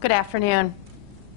Good afternoon.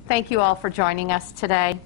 Thank you all for joining us today.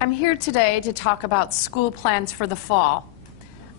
I'm here today to talk about school plans for the fall.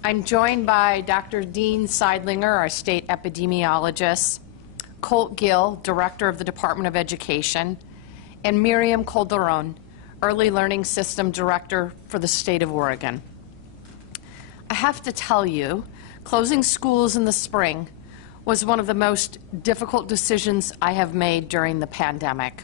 I'm joined by Dr. Dean Seidlinger, our state epidemiologist, Colt Gill, Director of the Department of Education, and Miriam Calderon, Early Learning System Director for the state of Oregon. I have to tell you, closing schools in the spring was one of the most difficult decisions I have made during the pandemic.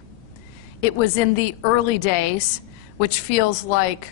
It was in the early days, which feels like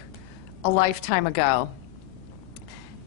a lifetime ago.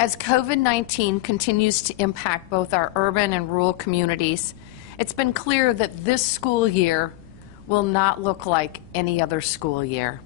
As COVID-19 continues to impact both our urban and rural communities, it's been clear that this school year will not look like any other school year.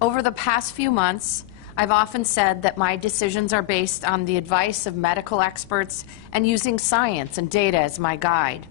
Over the past few months, I've often said that my decisions are based on the advice of medical experts and using science and data as my guide.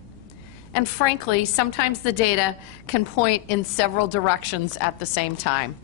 And frankly, sometimes the data can point in several directions at the same time.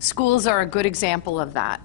Schools are a good example of that.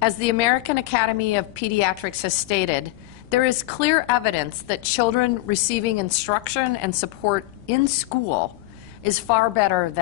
As the American Academy of Pediatrics has stated, there is clear evidence that children receiving instruction and support in school is far better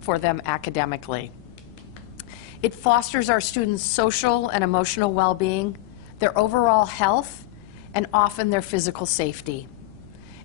for them academically. It fosters our students' social and emotional well-being, their overall health, and often their physical safety.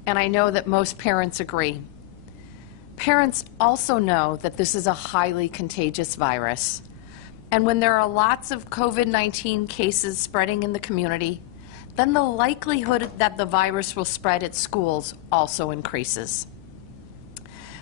And I know that most parents agree. Parents also know that this is a highly contagious virus. And when there are lots of COVID-19 cases spreading in the community, then the likelihood that the virus will spread at schools also increases.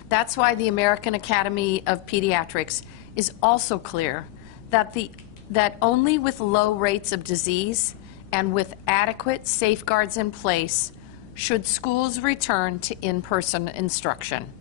That's why the American Academy of Pediatrics is also clear that only with low rates of disease and with adequate safeguards in place should schools return to in-person instruction.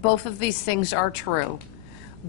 Both of these things are true.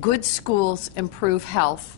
Good schools improve health,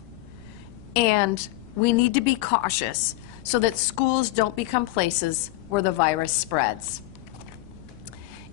and we need to be cautious so that schools don't become places where the virus spreads.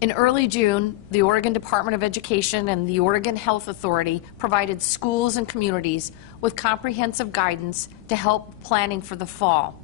In early June, the Oregon Department of Education and the Oregon Health Authority provided schools and communities with comprehensive guidance to help planning for the fall.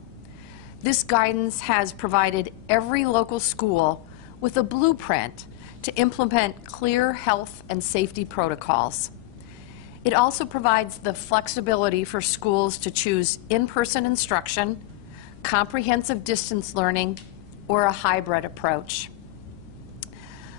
This guidance has provided every local school with a blueprint to implement clear health and safety protocols. It also provides the flexibility for schools to choose in-person instruction, comprehensive distance learning, or a hybrid approach.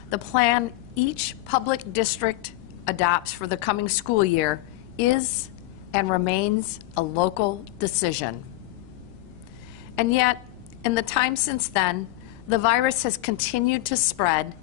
The plan each public district adopts for the coming school year is and remains a local decision. And yet, in the time since then, the virus has continued to spread,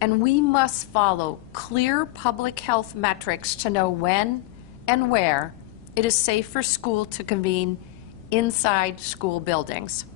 and we must follow clear public health metrics to know when and where it is safe for school to convene inside school buildings.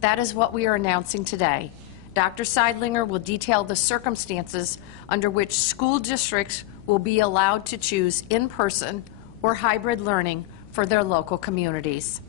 That is what we are announcing today. Dr. Seidlinger will detail the circumstances under which school districts will be allowed to choose in-person or hybrid learning for their local communities.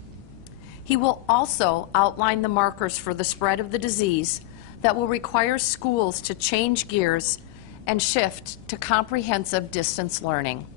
He will also outline the markers for the spread of the disease that will require schools to change gears and shift to comprehensive distance learning.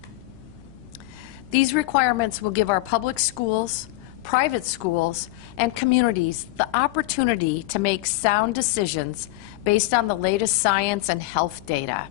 These requirements will give our public schools, private schools, and communities the opportunity to make sound decisions based on the latest science and health data.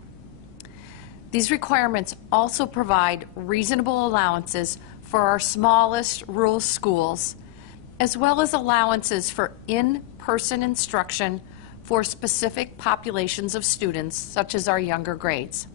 These requirements also provide reasonable allowances for our smallest rural schools, as well as allowances for in-person instruction for specific populations of students, such as our younger grades.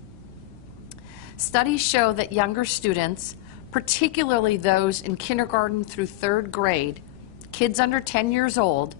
Studies show that younger students, particularly those in kindergarten through third grade, kids under 10 years old,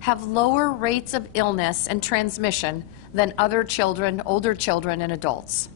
have lower rates of illness and transmission than other children, older children, and adults.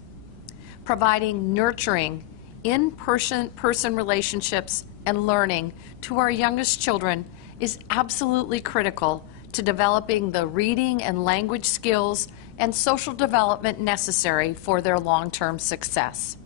Providing nurturing, in-person relationships and learning to our youngest children is absolutely critical to developing the reading and language skills and social development necessary for their long-term success.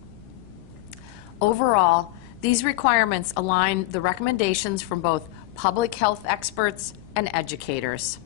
Overall, these requirements align the recommendations from both public health experts and educators.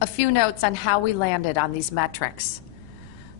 A few notes on how we landed on these metrics.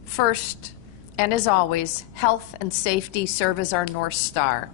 First, and as always, health and safety serve as our North Star.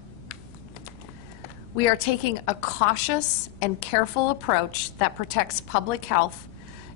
We are taking a cautious and careful approach that protects public health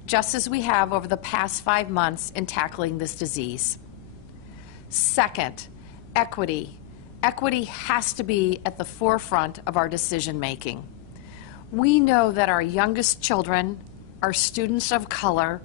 just as we have over the past 5 months in tackling this disease. Second, equity. Equity has to be at the forefront of our decision making. We know that our youngest children, our students of color,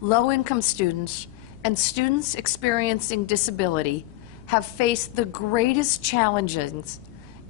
low-income students, and students experiencing disability have faced the greatest challenges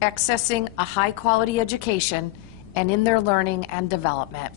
accessing a high-quality education and in their learning and development.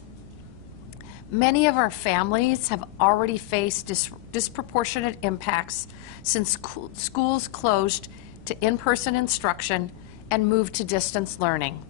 Many of our families have already faced disproportionate impacts since schools closed to in-person instruction and moved to distance learning.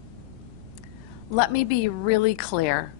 Let me be really clear.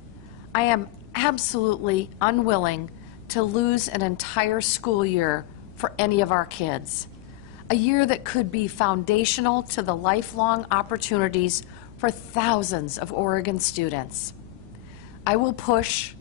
I am absolutely unwilling to lose an entire school year for any of our kids. A year that could be foundational to the lifelong opportunities for thousands of Oregon students. I will push,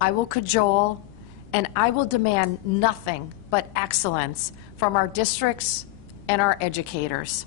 I will cajole, and I will demand nothing but excellence from our districts and our educators.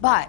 But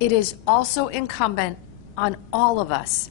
it is also incumbent on all of us,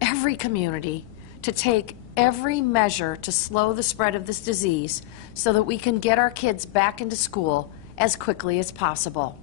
every community, to take every measure to slow the spread of this disease so that we can get our kids back into school as quickly as possible.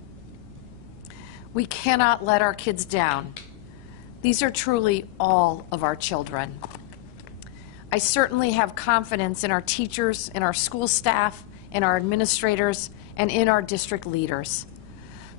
We cannot let our kids down. These are truly all of our children. I certainly have confidence in our teachers, in our school staff, in our administrators, and in our district leaders.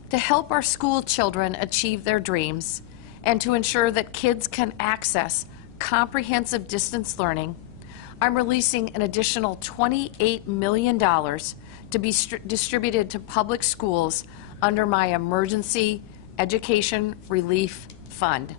To help our school children achieve their dreams and to ensure that kids can access comprehensive distance learning, I'm releasing an additional $28 million to be distributed to public schools under my Emergency Education Relief Fund.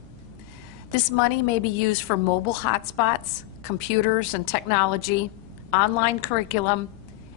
This money may be used for mobile hotspots, computers and technology, online curriculum,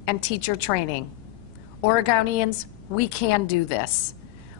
and teacher training. Oregonians, we can do this.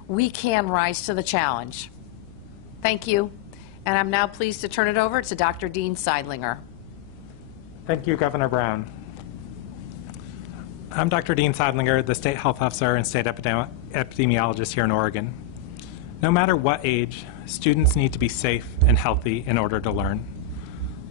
We can rise to the challenge. Thank you, and I'm now pleased to turn it over to Dr. Dean Seidlinger. Thank you, Governor Brown. I'm Dr. Dean Seidlinger, the State Health Officer and State Epidemiologist here in Oregon. No matter what age, students need to be safe and healthy in order to learn.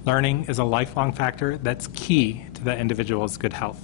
Learning is a lifelong factor that's key to the individual's good health.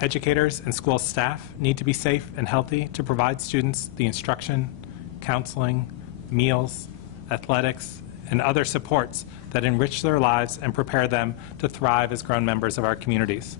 Educators and school staff need to be safe and healthy to provide students the instruction, counseling, meals, athletics, and other supports that enrich their lives and prepare them to thrive as grown members of our communities.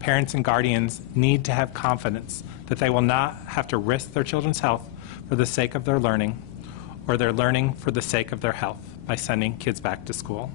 Parents and guardians need to have confidence that they will not have to risk their children's health for the sake of their learning, or their learning for the sake of their health by sending kids back to school.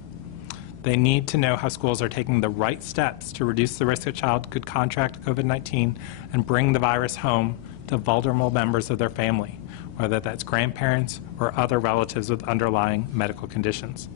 They need to know how schools are taking the right steps to reduce the risk a child could contract COVID-19 and bring the virus home to vulnerable members of their family, whether that's grandparents or other relatives with underlying medical conditions.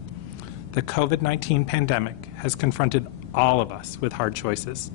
The COVID-19 pandemic has confronted all of us with hard choices.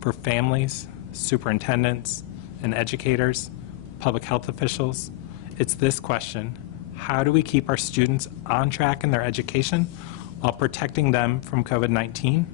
For families, superintendents, and educators, public health officials, it's this question: how do we keep our students on track in their education while protecting them from COVID-19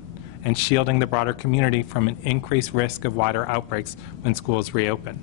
and shielding the broader community from an increased risk of wider outbreaks when schools reopen?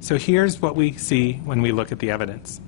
So here's what we see when we look at the evidence.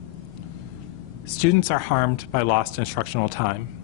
Students are harmed by lost instructional time.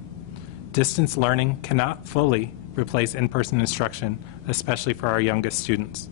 Distance learning cannot fully replace in-person instruction, especially for our youngest students.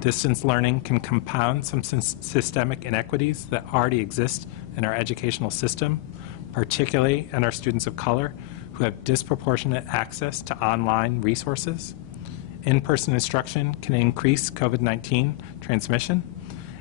Distance learning can compound some systemic inequities that already exist in our educational system, particularly in our students of color who have disproportionate access to online resources. In-person instruction can increase COVID-19 transmission,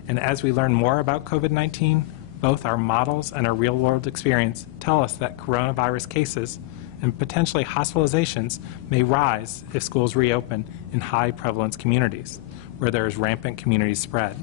and as we learn more about COVID-19, both our models and our real-world experience tell us that coronavirus cases and potentially hospitalizations may rise if schools reopen in high-prevalence communities, where there is rampant community spread.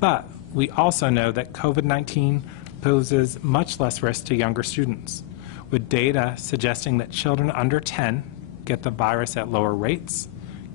But we also know that COVID-19 poses much less risk to younger students, with data suggesting that children under 10 get the virus at lower rates,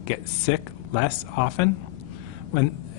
get sick less often,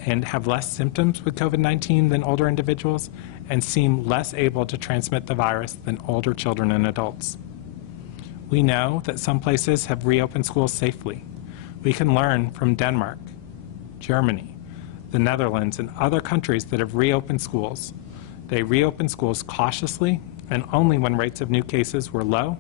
and have less symptoms with COVID-19 than older individuals, and seem less able to transmit the virus than older children and adults. We know that some places have reopened schools safely. We can learn from Denmark, Germany, the Netherlands, and other countries that have reopened schools. They reopened schools cautiously and only when rates of new cases were low,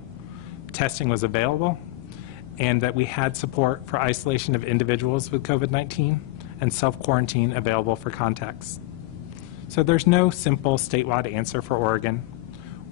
testing was available, and that we had support for isolation of individuals with COVID-19 and self-quarantine available for contacts. So there's no simple statewide answer for Oregon.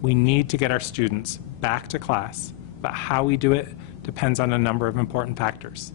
We need to get our students back to class, but how we do it depends on a number of important factors,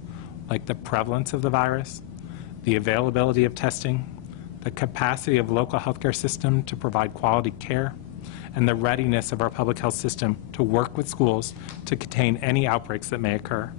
like the prevalence of the virus, the availability of testing, the capacity of local healthcare system to provide quality care, and the readiness of our public health system to work with schools to contain any outbreaks that may occur.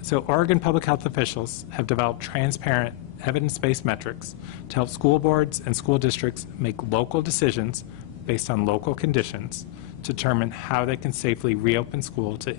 So Oregon public health officials have developed transparent, evidence-based metrics to help school boards and school districts make local decisions based on local conditions to determine how they can safely reopen school to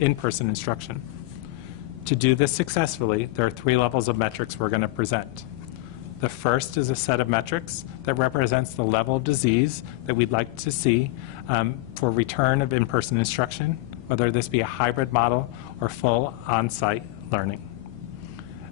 in-person instruction. To do this successfully, there are 3 levels of metrics we're going to present. The first is a set of metrics that represents the level of disease that we'd like to see for return of in-person instruction, whether this be a hybrid model or full on-site learning.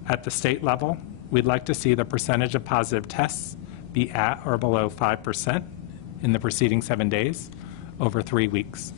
At the state level, we'd like to see the percentage of positive tests be at or below 5% in the preceding 7 days over 3 weeks.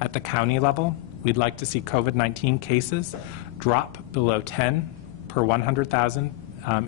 At the county level, we'd like to see COVID-19 cases drop below 10 per 100,000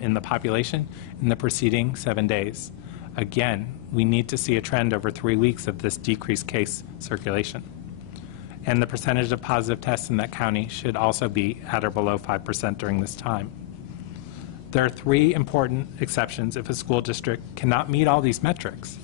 in the population in the preceding 7 days. Again, we need to see a trend over 3 weeks of this decreased case circulation. And the percentage of positive tests in that county should also be at or below 5% during this time. There are 3 important exceptions if a school district cannot meet all these metrics.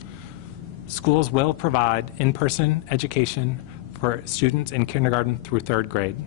Schools will provide in-person education for students in kindergarten through 3rd grade.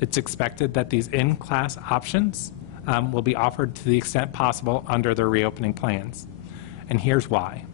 It's expected that these in-class options will be offered to the extent possible under their reopening plans. And here's why.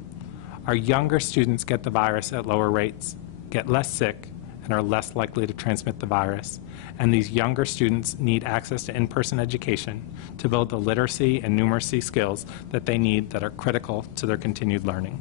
Our younger students get the virus at lower rates, get less sick, and are less likely to transmit the virus. And these younger students need access to in-person education to build the literacy and numeracy skills that they need that are critical to their continued learning.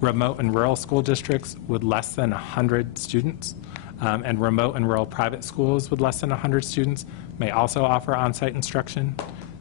Remote and rural school districts with less than 100 students and remote and rural private schools with less than 100 students may also offer on-site instruction.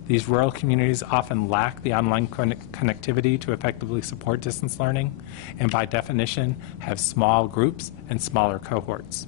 These rural communities often lack the online connectivity to effectively support distance learning, and by definition have small groups and smaller cohorts.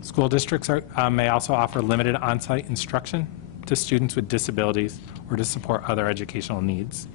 School districts may also offer limited on-site instruction to students with disabilities or to support other educational needs.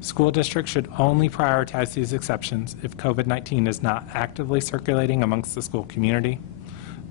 School districts should only prioritize these exceptions if COVID-19 is not actively circulating amongst the school community,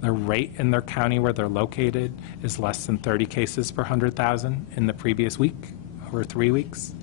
the rate in their county where they're located is less than 30 cases per 100,000 in the previous week, over 3 weeks,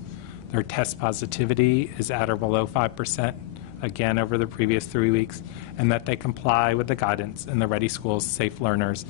their test positivity is at or below 5%, again over the previous 3 weeks, and that they comply with the guidance in the Ready Schools Safe Learners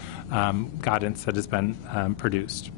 guidance that has been produced.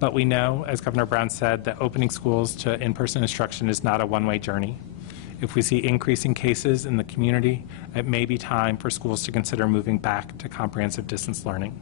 But we know, as Governor Brown said, that opening schools to in-person instruction is not a one-way journey. If we see increasing cases in the community, it may be time for schools to consider moving back to comprehensive distance learning.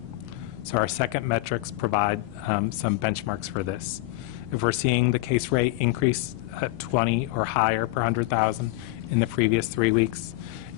So our second metrics provide some benchmarks for this. If we're seeing the case rate increase at 20 or higher per 100,000 in the previous 3 weeks,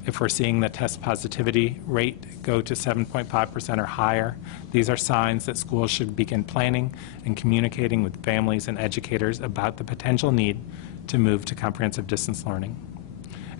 if we're seeing the test positivity rate go to 7.5% or higher, these are signs that schools should begin planning and communicating with families and educators about the potential need to move to comprehensive distance learning.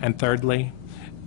And thirdly,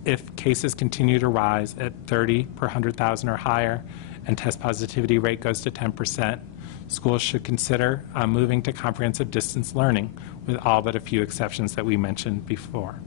if cases continue to rise at 30 per 100,000 or higher and test positivity rate goes to 10%, schools should consider moving to comprehensive distance learning with all but a few exceptions that we mentioned before.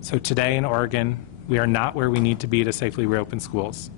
So today in Oregon, we are not where we need to be to safely reopen schools.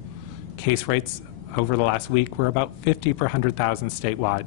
Case rates over the last week were about 50 per 100,000 statewide.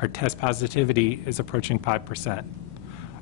Our test positivity is approaching 5%.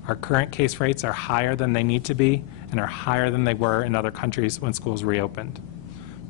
Our current case rates are higher than they need to be and are higher than they were in other countries when schools reopened.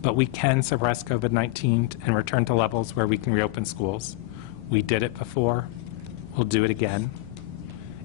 But we can suppress COVID-19 and return to levels where we can reopen schools. We did it before. We'll do it again.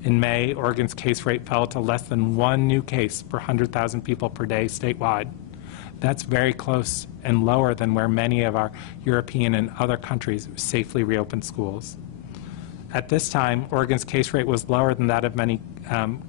In May, Oregon's case rate fell to less than 1 new case per 100,000 people per day statewide. That's very close and lower than where many of our European and other countries safely reopened schools. At this time, Oregon's case rate was lower than that of many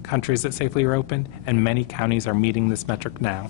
countries that safely reopened, and many counties are meeting this metric now.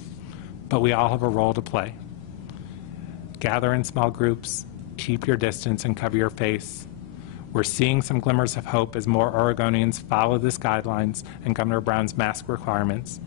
But we all have a role to play. Gather in small groups, keep your distance and cover your face, We're seeing some glimmers of hope as more Oregonians follow this guidelines and Governor Brown's mask requirements.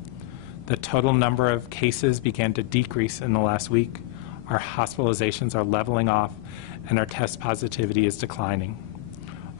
The total number of cases began to decrease in the last week. Our hospitalizations are leveling off, and our test positivity is declining.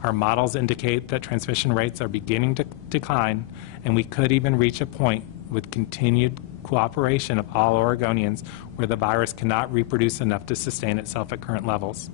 Our models indicate that transmission rates are beginning to decline, and we could even reach a point with continued cooperation of all Oregonians where the virus cannot reproduce enough to sustain itself at current levels.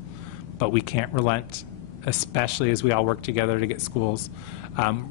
But we can't relent, especially as we all work together to get schools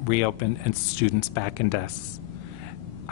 reopened and students back in desks.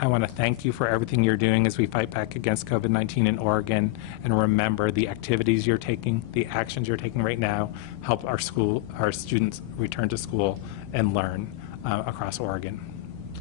I want to thank you for everything you're doing as we fight back against COVID-19 in Oregon, and remember the activities you're taking, the actions you're taking right now help our students return to school and learn across Oregon.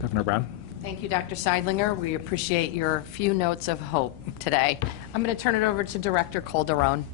Governor Brown. Thank you, Dr. Seidlinger. We appreciate your few notes of hope today. I'm going to turn it over to Director Calderon.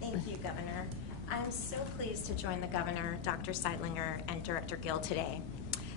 Thank you, Governor. I'm so pleased to join the Governor, Dr. Seidlinger, and Director Gill today.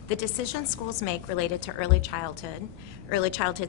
The decisions schools make related to early childhood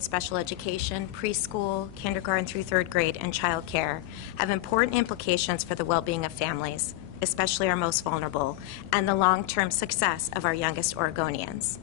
special education, preschool, kindergarten through third grade, and child care have important implications for the well-being of families, especially our most vulnerable, and the long-term success of our youngest Oregonians.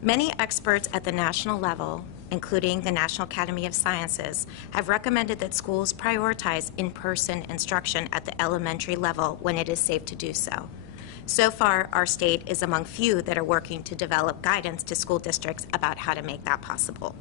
Many experts at the national level, including the National Academy of Sciences, have recommended that schools prioritize in-person instruction at the elementary level when it is safe to do so. So far, our state is among few that are working to develop guidance to school districts about how to make that possible.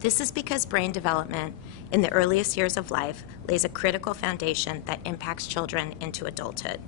This is because brain development in the earliest years of life lays a critical foundation that impacts children into adulthood.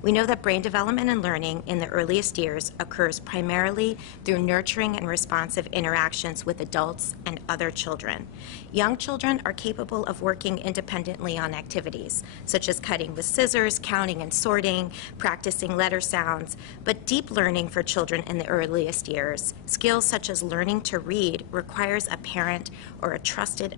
We know that brain development and learning in the earliest years occurs primarily through nurturing and responsive interactions with adults and other children. Young children are capable of working independently on activities, such as cutting with scissors, counting and sorting, practicing letter sounds, but deep learning for children in the earliest years, skills such as learning to read, requires a parent or a trusted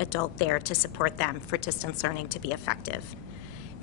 adult there to support them for distance learning to be effective.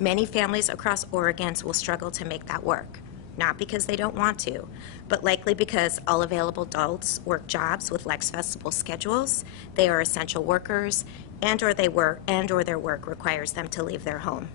Many families across Oregon will struggle to make that work, not because they don't want to, but likely because all available adults work jobs with flexible schedules, they are essential workers, and/or their work requires them to leave their home.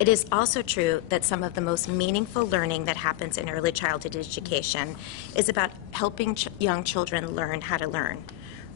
It is also true that some of the most meaningful learning that happens in early childhood education is about helping young children learn how to learn.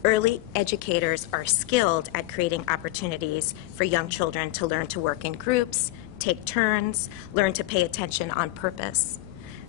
Early educators are skilled at creating opportunities for young children to learn to work in groups, take turns, learn to pay attention on purpose.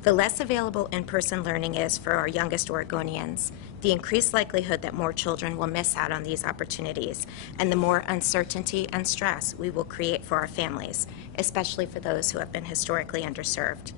The less available in-person learning is for our youngest Oregonians, the increased likelihood that more children will miss out on these opportunities, and the more uncertainty and stress we will create for our families, especially for those who have been historically underserved.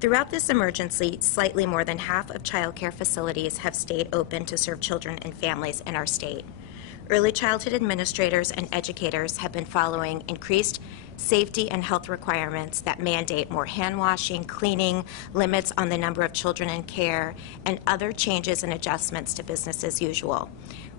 Throughout this emergency, slightly more than half of child care facilities have stayed open to serve children and families in our state. Early childhood administrators and educators have been following increased safety and health requirements that mandate more hand washing, cleaning, limits on the number of children in care, and other changes and adjustments to business as usual.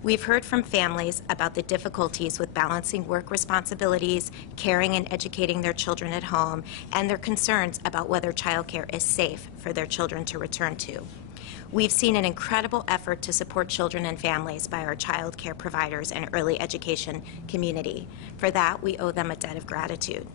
We've heard from families about the difficulties with balancing work responsibilities, caring and educating their children at home, and their concerns about whether childcare is safe for their children to return to. We've seen an incredible effort to support children and families by our child care providers and early education community. For that, we owe them a debt of gratitude.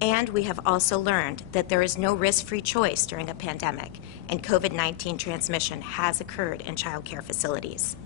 And we have also learned that there is no risk-free choice during a pandemic, and COVID-19 transmission has occurred in child care facilities.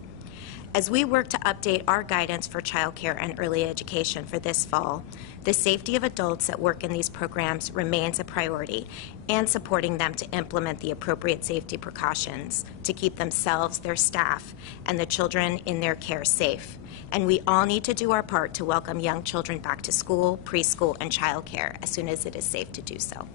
As we work to update our guidance for childcare and early education for this fall, the safety of adults that work in these programs remains a priority, and supporting them to implement the appropriate safety precautions to keep themselves, their staff, and the children in their care safe. And we all need to do our part to welcome young children back to school, preschool, and childcare as soon as it is safe to do so.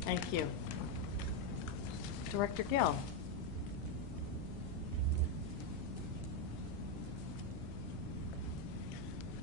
Thank you. Director Gill.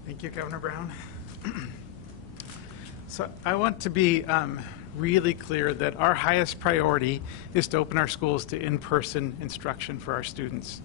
Thank you, Governor Brown. So I want to be really clear that our highest priority is to open our schools to in-person instruction for our students,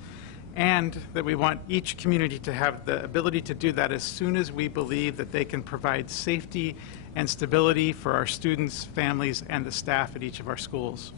and that we want each community to have the ability to do that as soon as we believe that they can provide safety and stability for our students, families, and the staff at each of our schools.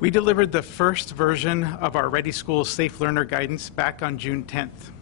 We delivered the first version of our Ready Schools Safe Learner Guidance back on June 10th.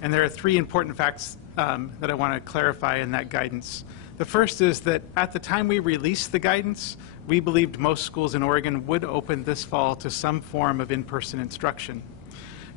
And there are three important facts that I want to clarify in that guidance. The first is that at the time we released the guidance, we believed most schools in Oregon would open this fall to some form of in-person instruction.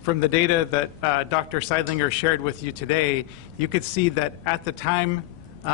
From the data that Dr. Seidlinger shared with you today, you could see that at the time,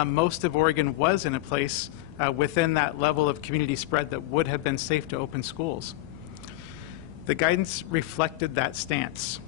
most of Oregon was in a place within that level of community spread that would have been safe to open schools. The guidance reflected that stance.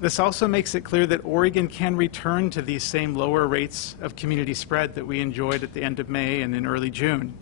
This also makes it clear that Oregon can return to these same lower rates of community spread that we enjoyed at the end of May and in early June.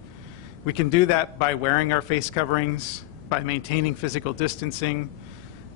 We can do that by wearing our face coverings, by maintaining physical distancing,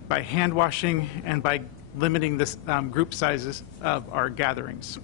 by hand washing, and by limiting the group sizes of our gatherings.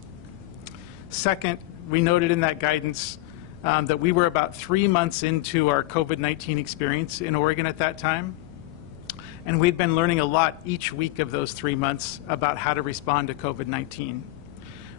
Second, we noted in that guidance that we were about 3 months into our COVID-19 experience in Oregon at that time. And we'd been learning a lot each week of those 3 months about how to respond to COVID-19.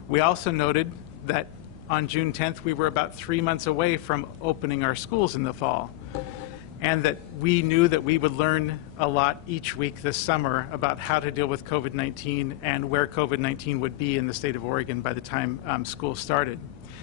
We also noted that on June 10th, we were about 3 months away from opening our schools in the fall, and that we knew that we would learn a lot each week this summer about how to deal with COVID-19 and where COVID-19 would be in the state of Oregon by the time school started.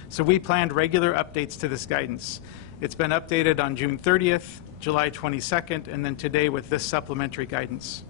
So we planned regular updates to this guidance. It's been updated on June 30th, July 22nd, and then today with this supplementary guidance.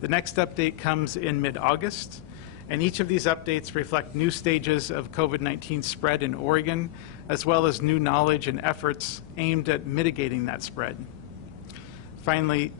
The next update comes in mid-August, and each of these updates reflect new stages of COVID-19 spread in Oregon, as well as new knowledge and efforts aimed at mitigating that spread. Finally,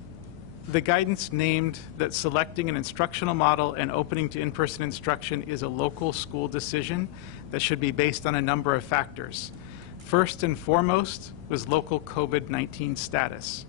the guidance named that selecting an instructional model and opening to in-person instruction is a local school decision that should be based on a number of factors. First and foremost was local COVID-19 status.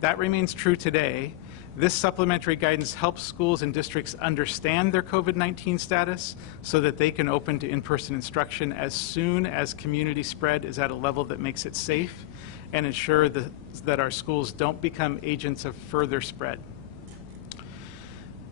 That remains true today. This supplementary guidance helps schools and districts understand their COVID-19 status so that they can open to in-person instruction as soon as community spread is at a level that makes it safe, and ensure that our schools don't become agents of further spread.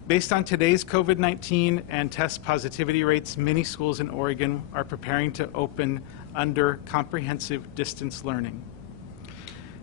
Based on today's COVID-19 and test positivity rates, many schools in Oregon are preparing to open under comprehensive distance learning.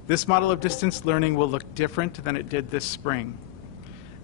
This model of distance learning will look different than it did this spring.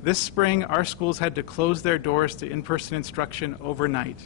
This spring, our schools had to close their doors to in-person instruction overnight.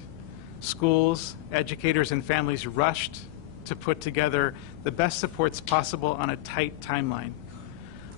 Schools, educators, and families rushed to put together the best supports possible on a tight timeline.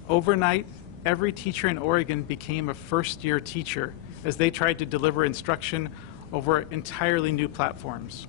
Overnight, every teacher in Oregon became a first-year teacher as they tried to deliver instruction over entirely new platforms.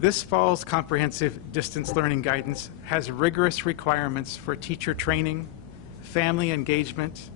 This fall's comprehensive distance learning guidance has rigorous requirements for teacher training, family engagement,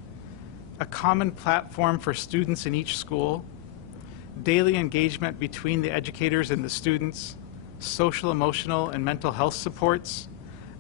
a common platform for students in each school, daily engagement between the educators and the students, social, emotional, and mental health supports,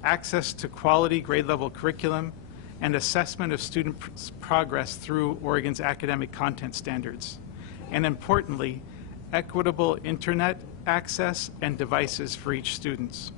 access to quality grade-level curriculum, and assessment of student progress through Oregon's academic content standards. And importantly, equitable internet access and devices for each student.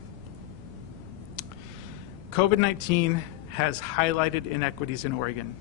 COVID-19 has highlighted inequities in Oregon.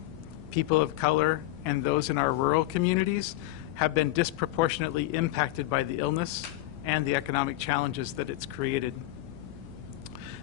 People of color and those in our rural communities have been disproportionately impacted by the illness and the economic challenges that it's created.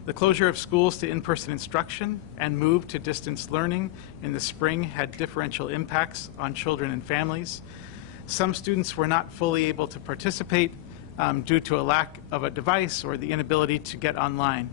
The closure of schools to in-person instruction and move to distance learning in the spring had differential impacts on children and families. Some students were not fully able to participate due to a lack of a device or the inability to get online.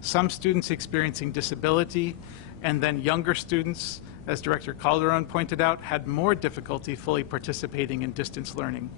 Some students experiencing disability, and then younger students, as Director Calderon pointed out, had more difficulty fully participating in distance learning.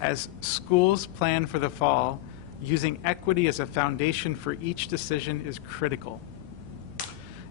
As schools plan for the fall, using equity as a foundation for each decision is critical.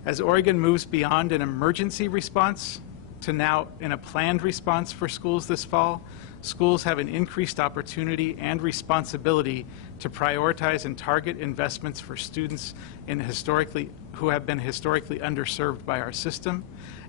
As Oregon moves beyond an emergency response to now in a planned response for schools this fall, schools have an increased opportunity and responsibility to prioritize and target investments for students who have been historically underserved by our system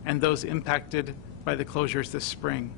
and those impacted by the closures this spring.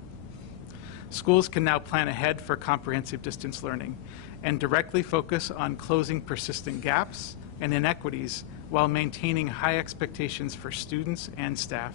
Schools can now plan ahead for comprehensive distance learning and directly focus on closing persistent gaps and inequities while maintaining high expectations for students and staff.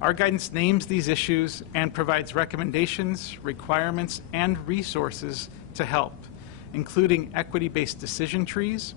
Our guidance names these issues and provides recommendations, requirements, and resources to help, including equity-based decision trees,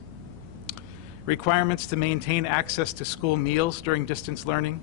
requirements to maintain access to school meals during distance learning,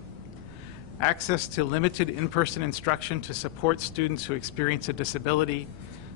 access to limited in-person instruction to support students who experience a disability,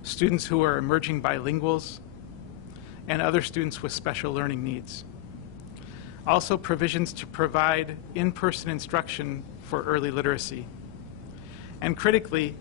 students who are emerging bilinguals, and other students with special learning needs. Also, provisions to provide in-person instruction for early literacy. And critically,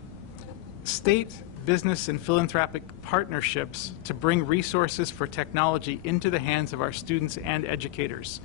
state, business, and philanthropic partnerships to bring resources for technology into the hands of our students and educators.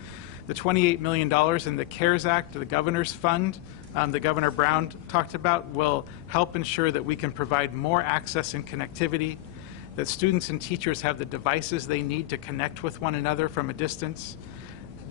The $28 million in the CARES Act, the Governor's Fund, that Governor Brown talked about, will help ensure that we can provide more access and connectivity, that students and teachers have the devices they need to connect with one another from a distance.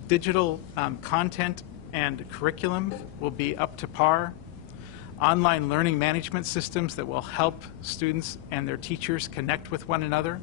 Digital content and curriculum will be up to par. Online learning management systems that will help students and their teachers connect with one another,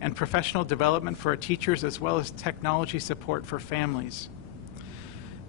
and professional development for our teachers, as well as technology support for families.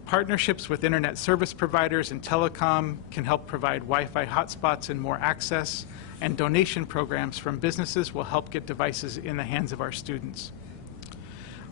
Partnerships with internet service providers and telecom can help provide Wi-Fi hotspots and more access, and donation programs from businesses will help get devices in the hands of our students.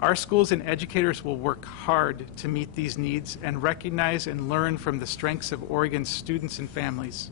Our schools and educators will work hard to meet these needs and recognize and learn from the strengths of Oregon's students and families.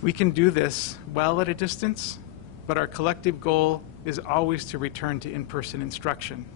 We can do this well at a distance, but our collective goal is always to return to in-person instruction.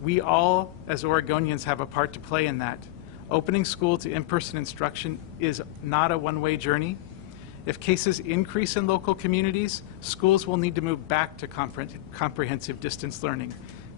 We all, as Oregonians, have a part to play in that. Opening school to in-person instruction is not a one-way journey. If cases increase in local communities, schools will need to move back to comprehensive distance learning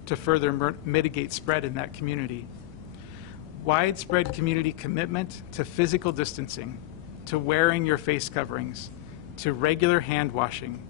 to further mitigate spread in that community. Widespread community commitment to physical distancing, to wearing your face coverings, to regular hand washing,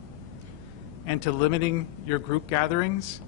and to limiting your group gatherings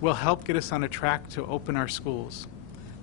will help get us on a track to open our schools.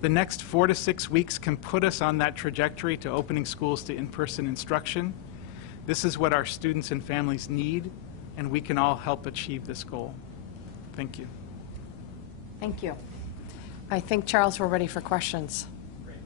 The next 4 to 6 weeks can put us on that trajectory to opening schools to in-person instruction. This is what our students and families need, and we can all help achieve this goal. Thank you. Thank you. I think, Charles, we're ready for questions. Great.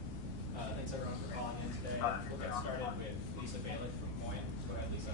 Thanks, everyone, for calling in today. We'll get started with Lisa Bailiff from Moyen. Go ahead, Lisa.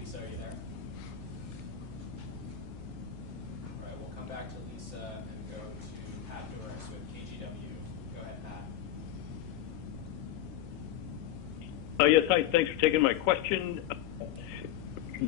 Lisa, are you there? All right, we'll come back to Lisa and go to Pat Doris with KGW. Go ahead, Pat. Yes, hi. Thanks for taking my question.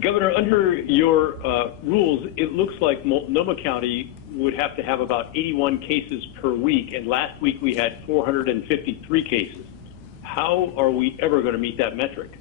Governor, under your rules, it looks like Multnomah County would have to have about 81 cases per week, and last week we had 453 cases. How are we ever going to meet that metric?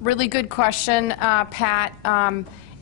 Really good question, Pat.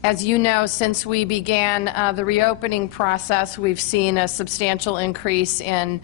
As you know, since we began the reopening process, we've seen a substantial increase in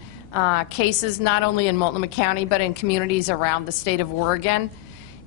cases, not only in Multnomah County, but in communities around the state of Oregon.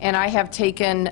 And I have taken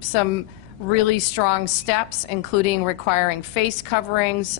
some really strong steps, including requiring face coverings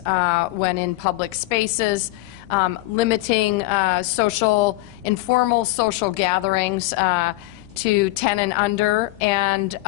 when in public spaces, limiting informal social gatherings to 10 and under, and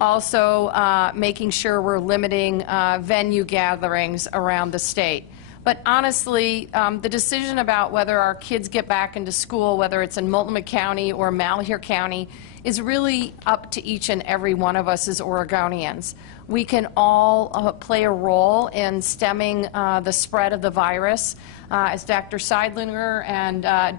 also making sure we're limiting venue gatherings around the state. But honestly, the decision about whether our kids get back into school, whether it's in Multnomah County or Malheur County, is really up to each and every one of us as Oregonians. We can all play a role in stemming the spread of the virus. As Dr. Seidlinger and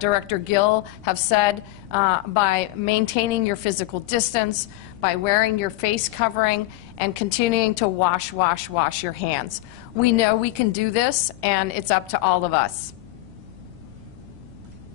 Director Gill have said, by maintaining your physical distance, by wearing your face covering, and continuing to wash your hands. We know we can do this, and it's up to all of us.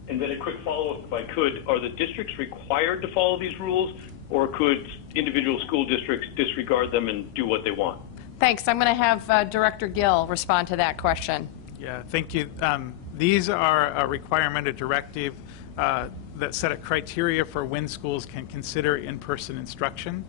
And then a quick follow-up, if I could. Are the districts required to follow these rules, or could individual school districts disregard them and do what they want? Thanks. I'm going to have Director Gill respond to that question. Yeah, thank you. These are a requirement, a directive that set a criteria for when schools can consider in-person instruction.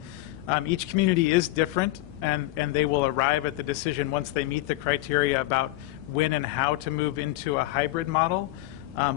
Each community is different, and they will arrive at the decision once they meet the criteria about when and how to move into a hybrid model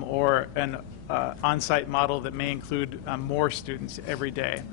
or an on-site model that may include more students every day.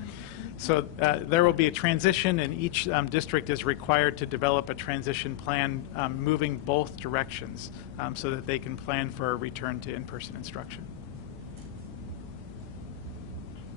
So there will be a transition, and each district is required to develop a transition plan moving both directions so that they can plan for a return to in-person instruction.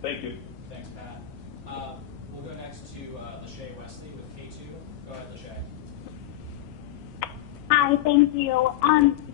Thank you. Thanks, Pat. We'll go next to Lachey Wesley with K2. Go ahead, Lachey. Hi, thank you.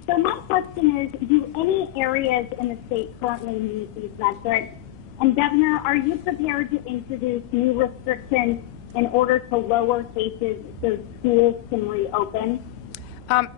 So my question is, do any areas in the state currently meet these metrics? And Governor, are you prepared to introduce new restrictions in order to lower cases so schools can reopen?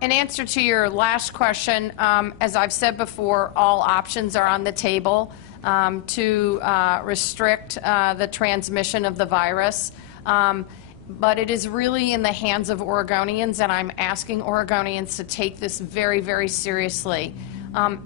In answer to your last question, as I've said before, all options are on the table to restrict the transmission of the virus. But it is really in the hands of Oregonians, and I'm asking Oregonians to take this very, very seriously.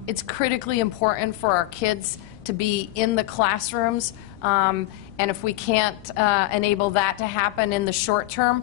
It's critically important for our kids to be in the classrooms, and if we can't enable that to happen in the short term,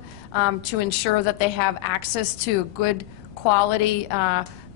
to ensure that they have access to good quality,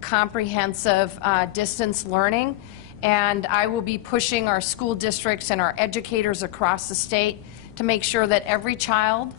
comprehensive distance learning. And I will be pushing our school districts and our educators across the state to make sure that every child,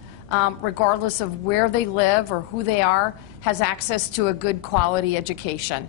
regardless of where they live or who they are, has access to a good quality education.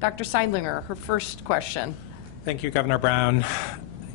Dr. Seidlinger, her first question. Thank you, Governor Brown.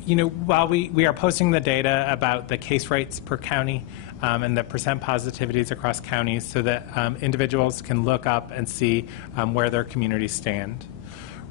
You know, while we are posting the data about the case rates per county and the percent positivities across counties so that individuals can look up and see where their communities stand.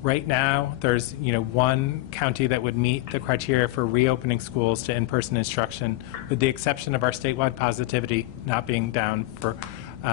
Right now, there's one county that would meet the criteria for reopening schools to in-person instruction, with the exception of our statewide positivity not being down for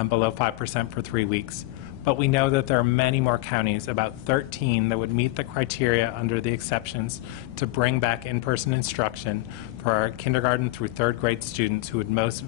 below 5% for 3 weeks. But we know that there are many more counties, about 13, that would meet the criteria under the exceptions to bring back in-person instruction for our kindergarten through third grade students who would most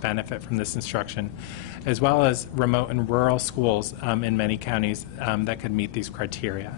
benefit from this instruction, as well as remote and rural schools in many counties that could meet these criteria.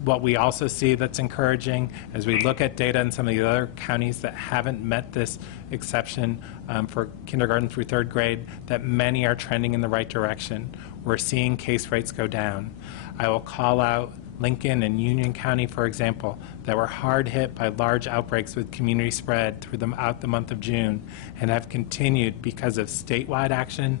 What we also see that's encouraging as we look at data in some of the other counties that haven't met this exception for kindergarten through third grade, that many are trending in the right direction. We're seeing case rates go down. I will call out Lincoln and Union County, for example, that were hard hit by large outbreaks with community spread throughout the month of June and have continued because of statewide action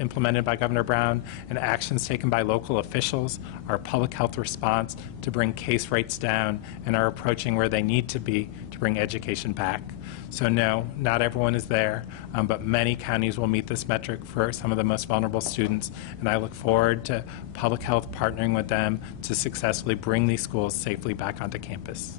implemented by Governor Brown and actions taken by local officials, our public health response to bring case rates down, and are approaching where they need to be to bring education back. So no, not everyone is there, but many counties will meet this metric for some of the most vulnerable students, and I look forward to public health partnering with them to successfully bring these schools safely back onto campus.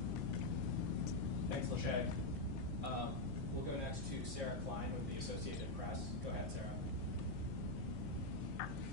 Thanks, Lashag. We'll go next to Sarah Klein with the Associated Press. Go ahead, Sarah.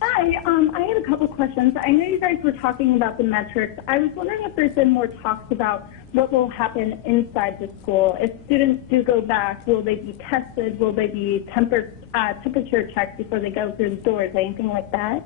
Hi, I had a couple questions. I know you guys were talking about the metrics. I was wondering if there's been more talks about what will happen inside the school. If students do go back, will they be tested? Will they be temperature checked before they go through the doors? Anything like that?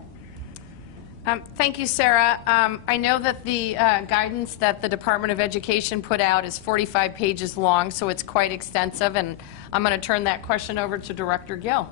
Thank you, Sarah. I know that the guidance that the Department of Education put out is 45 pages long, so it's quite extensive, and I'm going to turn that question over to Director Gill.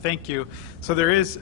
Thank you. So there is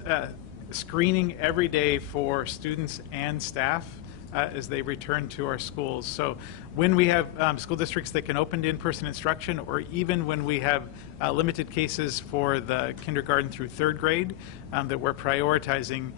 screening every day for students and staff as they return to our schools. So when we have school districts that can open to in-person instruction, or even when we have limited cases for the kindergarten through third grade that we're prioritizing,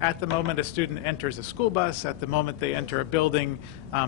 at the moment a student enters a school bus, at the moment they enter a building,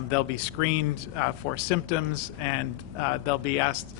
they'll be screened for symptoms, and they'll be asked,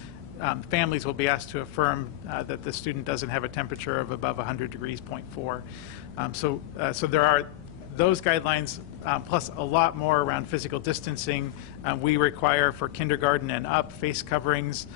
families will be asked to affirm that the student doesn't have a temperature of above 100 degrees, 0.4. So there are those guidelines, plus a lot more around physical distancing. We require for kindergarten and up face coverings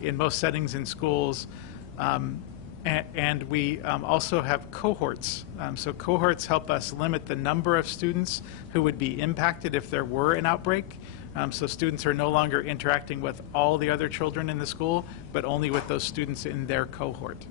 in most settings in schools. And we also have cohorts. So cohorts help us limit the number of students who would be impacted if there were an outbreak. So students are no longer interacting with all the other children in the school, but only with those students in their cohort.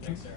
Thanks, Sarah.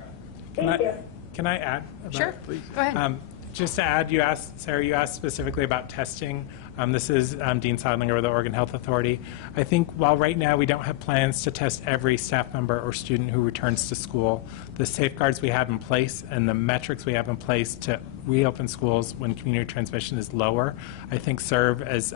Thank you. Can I add? Sure, please. Go ahead. Just to add, Sarah, you asked specifically about testing. This is Dean Seidlinger with the Oregon Health Authority. I think while right now we don't have plans to test every staff member or student who returns to school, the safeguards we have in place and the metrics we have in place to reopen schools when community transmission is lower, I think serve as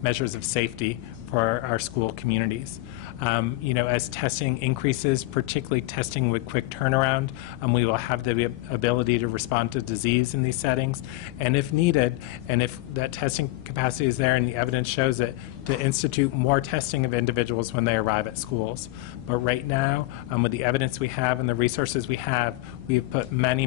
measures of safety for for our school communities. As testing increases, particularly testing with quick turnaround, we will have the ability to respond to disease in these settings, and if needed, and if that testing capacity is there and the evidence shows it, to institute more testing of individuals when they arrive at schools. But right now, with the evidence we have and the resources we have, we've put many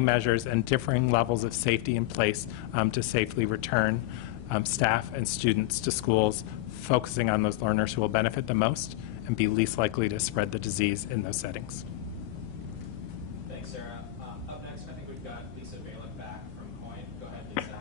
measures and differing levels of safety in place to safely return staff and students to schools, focusing on those learners who will benefit the most and be least likely to spread the disease in those settings. Thanks, Sarah. Up next, I think we've got Lisa Balick back from Coin. Go ahead, Lisa.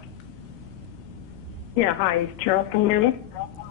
Yeah, hi, Charles, can you hear me?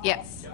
Yes.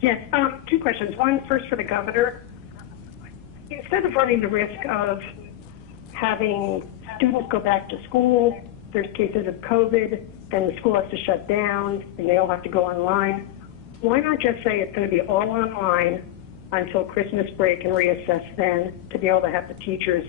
Yes, two questions. One, first for the governor. Instead of running the risk of having students go back to school, there's cases of COVID, and the school has to shut down, and they all have to go online, why not just say it's going to be all online until Christmas break and reassess then, to be able to have the teachers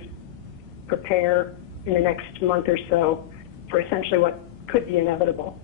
prepare in the next month or so for essentially what could be inevitable?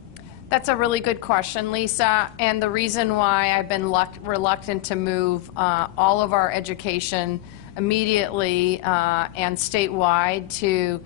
That's a really good question, Lisa, and the reason why I've been reluctant to move all of our education immediately and statewide to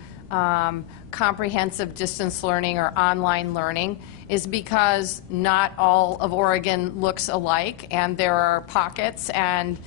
comprehensive distance learning or online learning is because not all of Oregon looks alike, and there are pockets and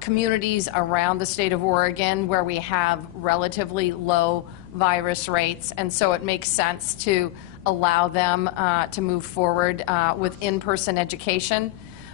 communities around the state of Oregon where we have relatively low virus rates, and so it makes sense to allow them to move forward with in-person education.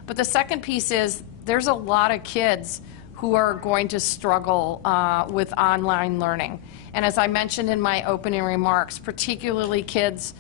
But the second piece is there's a lot of kids who are going to struggle with online learning. And as I mentioned in my opening remarks, particularly kids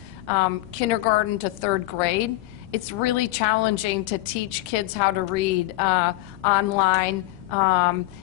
kindergarten to third grade, it's really challenging to teach kids how to read online.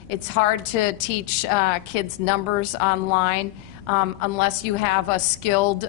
It's hard to teach kids numbers online unless you have a skilled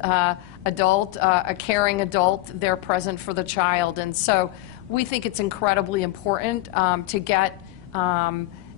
adult, a caring adult there present for the child. And so we think it's incredibly important to get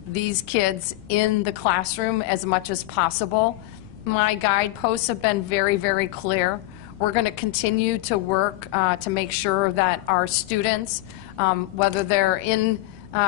these kids in the classroom as much as possible. My guideposts have been very, very clear. We're going to continue to work to make sure that our students, whether they're in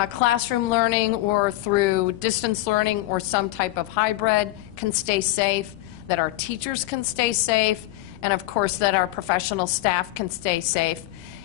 classroom learning or through distance learning or some type of hybrid, can stay safe, that our teachers can stay safe, and of course that our professional staff can stay safe.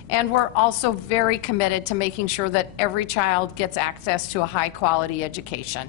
And we're also very committed to making sure that every child gets access to a high-quality education.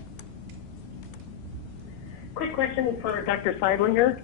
Quick question for Dr. Seidlinger.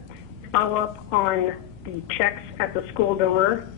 Follow up on the checks at the school door.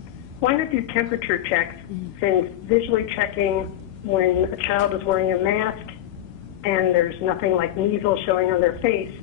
Why not do temperature checks, since visually checking when a child is wearing a mask and there's nothing like measles showing on their face,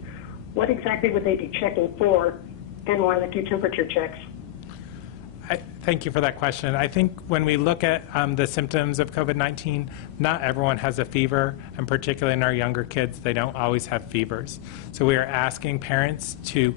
what exactly would they be checking for, and why not do temperature checks? Thank you for that question. I think when we look at the symptoms of COVID-19, not everyone has a fever, and particularly in our younger kids, they don't always have fevers. So we are asking parents to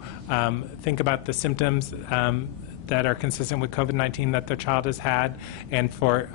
think about the symptoms that are consistent with COVID-19 that their child has had, and for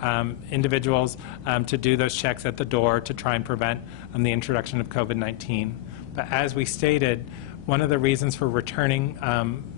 individuals to do those checks at the door to try and prevent the introduction of COVID-19. But as we stated, one of the reasons for returning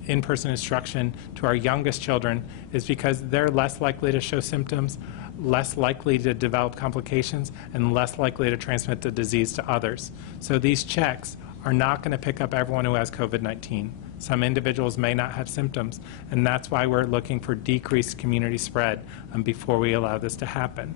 in-person instruction to our youngest children is because they're less likely to show symptoms, less likely to develop complications, and less likely to transmit the disease to others. So these checks are not going to pick up everyone who has COVID-19. Some individuals may not have symptoms, and that's why we're looking for decreased community spread before we allow this to happen.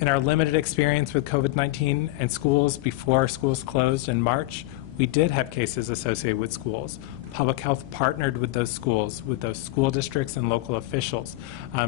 In our limited experience with COVID-19 and schools before schools closed in March, we did have cases associated with schools. Public health partnered with those school districts and local officials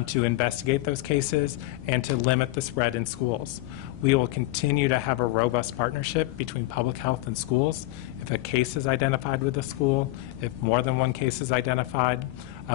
to investigate those cases and to limit the spread in schools. We will continue to have a robust partnership between public health and schools. If a case is identified with a school, if more than one case is identified,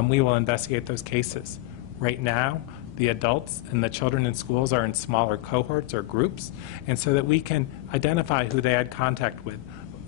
we will investigate those cases. Right now, the adults and the children in schools are in smaller cohorts or groups, and so that we can identify who they had contact with,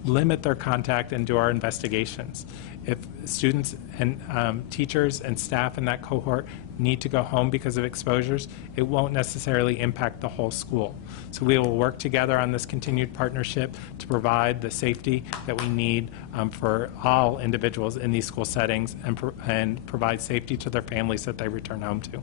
limit their contact, and do our investigations. If students and teachers and staff in that cohort need to go home because of exposures, it won't necessarily impact the whole school. So we will work together on this continued partnership to provide the safety that we need for all individuals in these school settings and provide safety to their families that they return home to.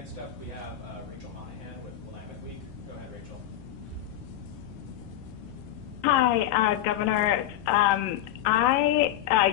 Next up, we have Rachel Monahan with Willamette Week. Go ahead, Rachel. Hi, Governor.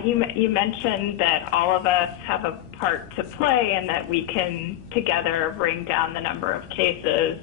You mentioned that all of us have a part to play and that we can together bring down the number of cases.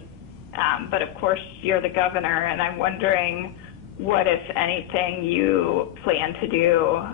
But of course, you're the governor, and I'm wondering what, if anything, you plan to do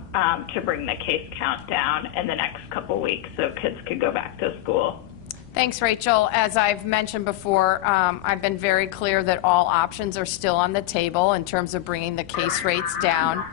to bring the case count down in the next couple weeks so kids could go back to school. Thanks, Rachel. As I've mentioned before, I've been very clear that all options are still on the table in terms of bringing the case rates down.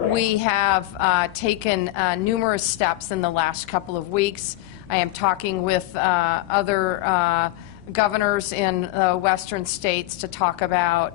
We have taken numerous steps in the last couple of weeks. I am talking with other governors in western states to talk about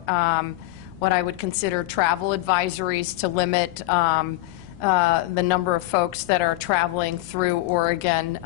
what I would consider travel advisories to limit the number of folks that are traveling through Oregon.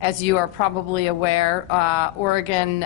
As you are probably aware, Oregon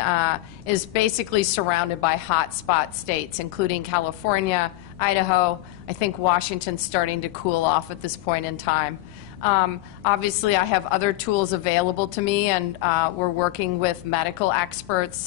is basically surrounded by hotspot states, including California, Idaho. I think Washington's starting to cool off at this point in time. Obviously, I have other tools available to me, and we're working with medical experts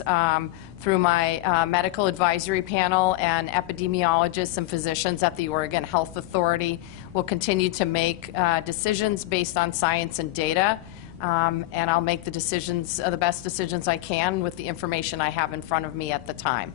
through my medical advisory panel, and epidemiologists and physicians at the Oregon Health Authority will continue to make decisions based on science and data. And I'll make the decisions, the best decisions I can with the information I have in front of me at the time.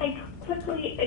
And quickly,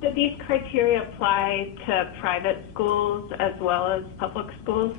do these criteria apply to private schools as well as public schools?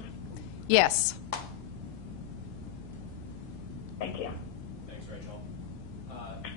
Yes. Thank you. Thanks, Rachel.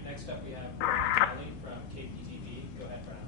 Next up, we have Kelly from KPTV. Go ahead, Brenna.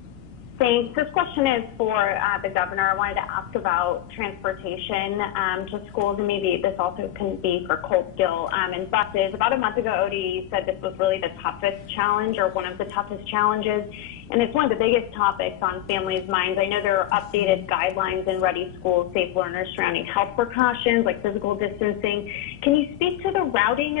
Thanks. This question is for the governor. I wanted to ask about transportation to schools, and maybe this also can be for Colesville and buses. About a month ago, ODE said this was really the toughest challenge, or one of the toughest challenges, and it's one of the biggest topics on families' minds. I know there are updated guidelines in Ready Schools, Safe Learners surrounding health precautions like physical distancing. Can you speak to the routing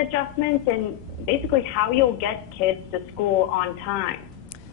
adjustments and basically how you'll get kids to school on time?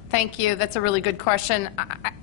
Thank you. That's a really good question.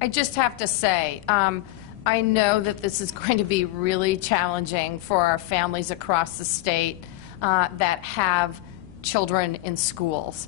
I just have to say, I know that this is going to be really challenging for our families across the state that have children in schools.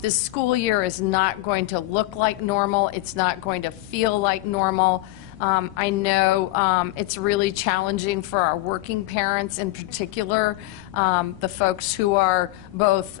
This school year is not going to look like normal. It's not going to feel like normal. I know it's really challenging for our working parents in particular, the folks who are both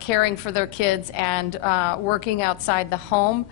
caring for their kids and working outside the home.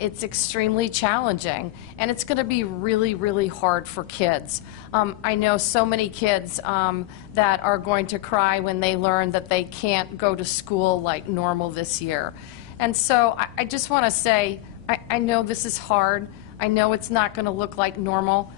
It's extremely challenging, and it's going to be really, really hard for kids. I know so many kids that are going to cry when they learn that they can't go to school like normal this year. And so I just want to say, I know this is hard. I know it's not going to look like normal.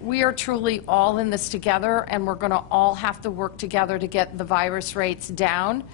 We are truly all in this together, and we're going to all have to work together to get the virus rates down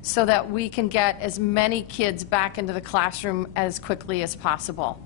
so that we can get as many kids back into the classroom as quickly as possible.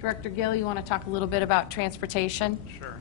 Director Gill, you want to talk a little bit about transportation? Sure.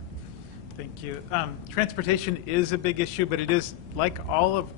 Thank you. Transportation is a big issue, but it is, like all of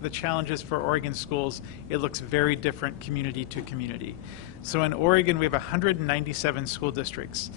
the challenges for Oregon schools, it looks very different community to community. So in Oregon, we have 197 school districts.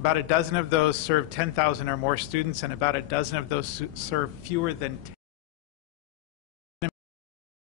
About a dozen of those serve 10,000 or more students, and about a dozen of those serve fewer than 10. In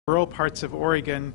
rural parts of Oregon,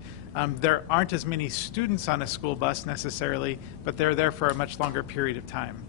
there aren't as many students on a school bus necessarily, but they're there for a much longer period of time.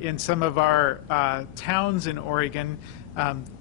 In some of our towns in Oregon,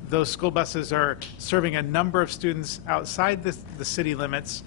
those school buses are serving a number of students outside the city limits,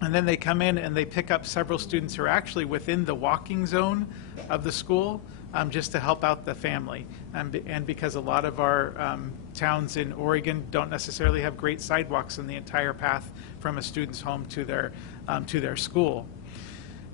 and then they come in and they pick up several students who are actually within the walking zone of the school just to help out the family. And because a lot of our towns in Oregon don't necessarily have great sidewalks in the entire path from a student's home to their school.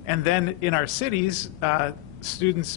And then in our cities,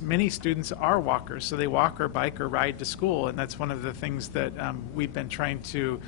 many students are walkers, so they walk or bike or ride to school, and that's one of the things that we've been trying to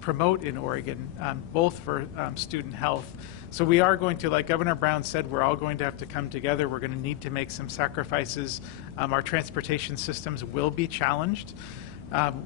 promote in Oregon, both for student health. So we are going to, like Governor Brown said, we're all going to have to come together. We're going to need to make some sacrifices. Our transportation systems will be challenged.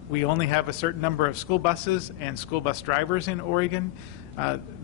We only have a certain number of school buses and school bus drivers in Oregon.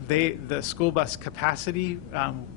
The school bus capacity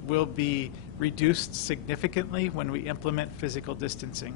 will be reduced significantly when we implement physical distancing.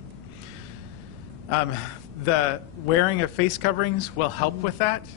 The wearing of face coverings will help with that.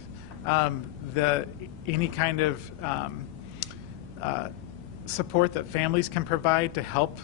Any kind of support that families can provide to help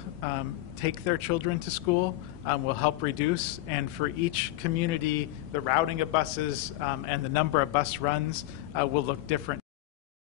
take their children to school will help reduce. And for each community, the routing of buses and the number of bus runs will look different.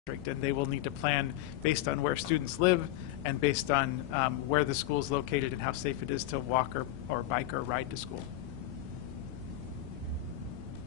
And they will need to plan based on where students live and based on where the school is located and how safe it is to walk or bike or ride to school.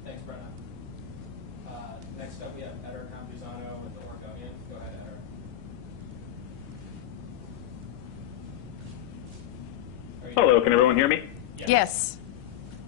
Thanks, Brenna. Next up, we have Eder Campuzano with the Oregonian. Go ahead, Eder. Hello, can everyone hear me? Yes.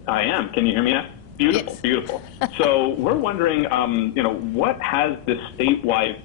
I am. Can you hear me now? Beautiful, Yes. beautiful. So we're wondering, what has this statewide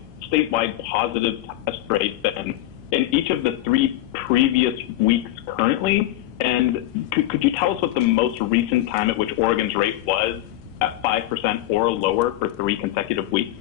positive test rate been in each of the 3 previous weeks currently? And could you tell us what the most recent time at which Oregon's rate was at 5% or lower for 3 consecutive weeks?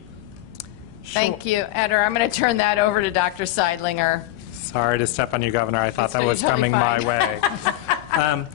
Thank you, Eder. I'm going to turn that over to Dr. Seidlinger. Sorry to step on you, Governor. I thought that was totally coming fine. my way.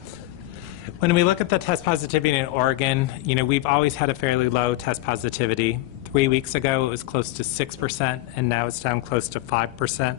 When we look at the test positivity in Oregon, we've always had a fairly low test positivity. 3 weeks ago, it was close to 6%, and now it's down close to 5%.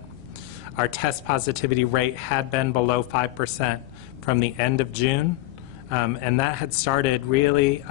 Our test positivity rate had been below 5% from the end of June, and that had started really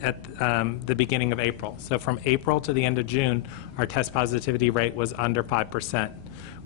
at the beginning of April. So from April to the end of June, our test positivity rate was under 5%.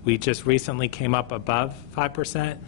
We just recently came up above 5%,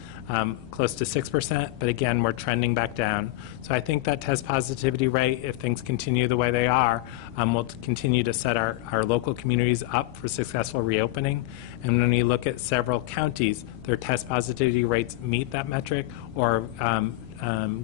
close to 6%, but again, we're trending back down. So I think that test positivity rate, if things continue the way they are, will continue to set our local communities up for successful reopening. And when we look at several counties, their test positivity rates meet that metric or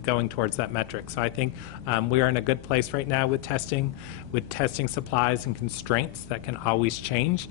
going towards that metric. So I think we are in a good place right now with testing supplies and constraints that can always change.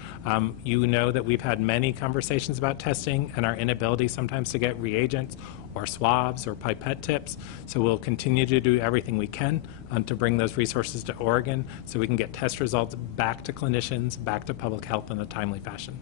You know that we've had many conversations about testing and our inability sometimes to get reagents or swabs or pipette tips. So we'll continue to do everything we can to bring those resources to Oregon so we can get test results back to clinicians, back to public health in a timely fashion.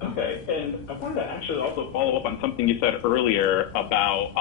Okay, and I wanted to actually also follow up on something you said earlier about,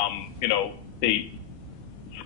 the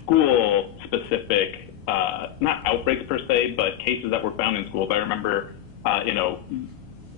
school-specific, not outbreaks per se, but cases that were found in schools. I remember,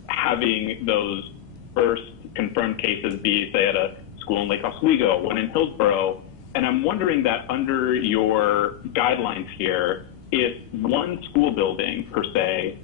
having those first confirmed cases be, say, at a school in Lake Oswego, one in Hillsborough, and I'm wondering that under your guidelines here, if one school building, per se,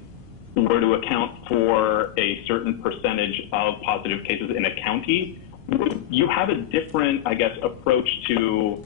were to account for a certain percentage of positive cases in a county, would you have a different, I guess, approach to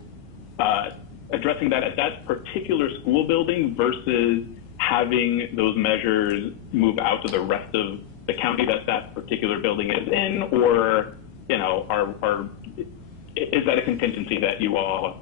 addressing that at that particular school building versus having those measures move out to the rest of the county that that particular building is in, or, is that a contingency that you are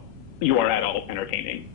at all entertaining?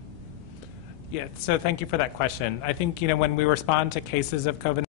Yeah, so thank you for that question. I think, when we respond to cases of COVID-19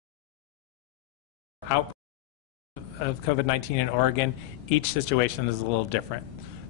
in Oregon, each situation is a little different.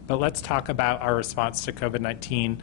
But let's talk about our response to COVID-19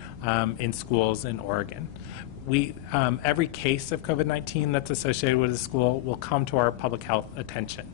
in schools in Oregon. Every case of COVID-19 that's associated with a school will come to our public health attention.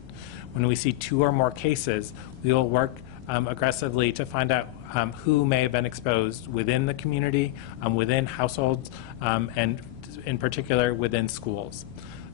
When we see 2 or more cases, we will work aggressively to find out who may have been exposed within the community, within households, and in particular within schools.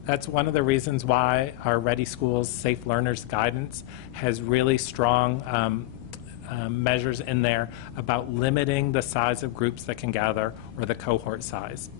That's one of the reasons why our Ready Schools Safe Learners guidance has really strong measures in there about limiting the size of groups that can gather or the cohort size.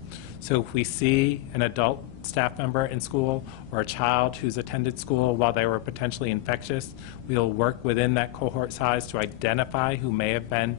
So if we see an adult staff member in school or a child who's attended school while they were potentially infectious, we'll work within that cohort size to identify who may have been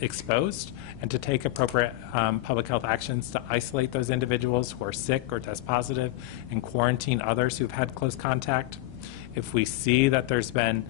exposed and to take appropriate public health actions to isolate those individuals who are sick or test positive and quarantine others who've had close contact. If we see that there's been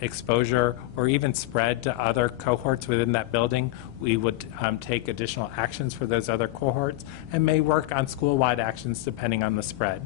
exposure or even spread to other cohorts within that building, we would take additional actions for those other cohorts and may work on school-wide actions depending on the spread.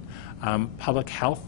Public health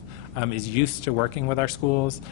is used to working with our schools.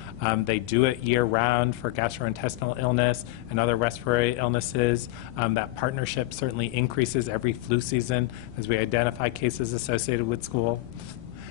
They do it year-round for gastrointestinal illness and other respiratory illnesses. That partnership certainly increases every flu season as we identify cases associated with school.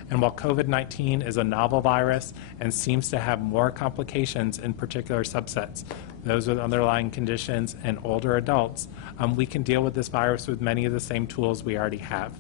And while COVID-19 is a novel virus and seems to have more complications in particular subsets, those with underlying conditions and older adults, we can deal with this virus with many of the same tools we already have.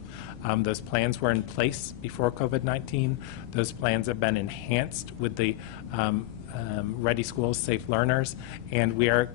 Those plans were in place before COVID-19. Those plans have been enhanced with the Ready Schools, Safe Learners, and we are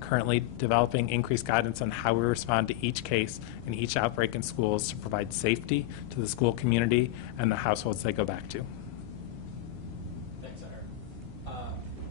currently developing increased guidance on how we respond to each case and each outbreak in schools to provide safety to the school community and the households they go back to. Thanks, Senator.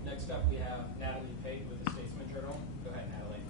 Next up, we have Natalie Pate with the Statesman Journal. Go ahead, Natalie.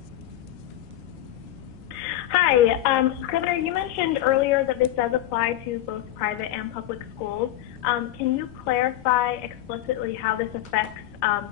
Hi. Governor, you mentioned earlier that this does apply to both private and public schools. Can you clarify explicitly how this affects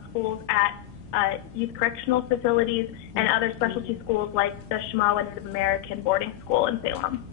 schools at youth correctional facilities and other specialty schools like the Shema Native American boarding school in Salem?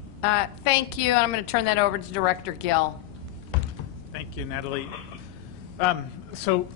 Thank you. I'm going to turn that over to Director Gill. Thank you, Natalie. So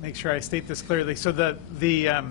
make sure I state this clearly. So the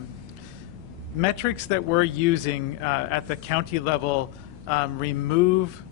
metrics that we're using at the county level remove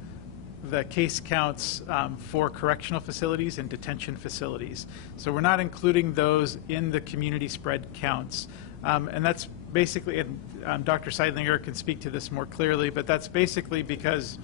the case counts for correctional facilities and detention facilities. So we're not including those in the community spread counts. And that's basically, and Dr. Seidlinger can speak to this more clearly, but that's basically because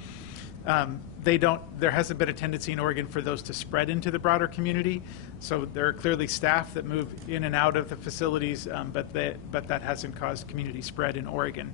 there hasn't been a tendency in Oregon for those to spread into the broader community. So there are clearly staff that move in and out of the facilities, but that hasn't caused community spread in Oregon.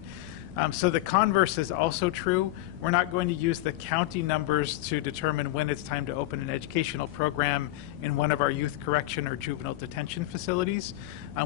So the converse is also true. We're not going to use the county numbers to determine when it's time to open an educational program in one of our youth correction or juvenile detention facilities.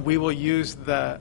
We will use the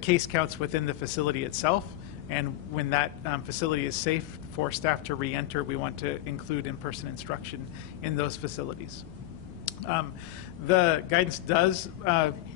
case counts within the facility itself, and when that facility is safe for staff to re-enter, we want to include in-person instruction in those facilities. The guidance does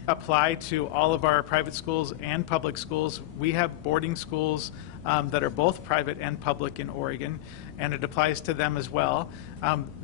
apply to all of our private schools and public schools. We have boarding schools that are both private and public in Oregon, and it applies to them as well.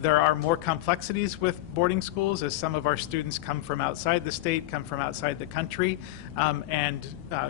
There are more complexities with boarding schools as some of our students come from outside the state, come from outside the country, and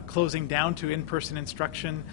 closing down to in-person instruction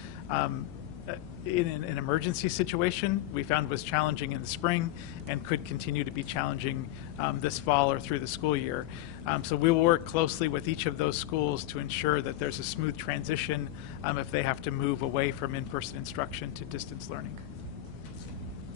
in an emergency situation we found was challenging in the spring and could continue to be challenging this fall or through the school year. So we will work closely with each of those schools to ensure that there's a smooth transition if they have to move away from in-person instruction to distance learning.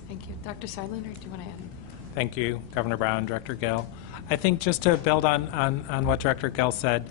Thank you. Dr. Seidlinger, do you want to add? Thank you, Governor Brown, Director Gill. I think just to build on what Director Gill said,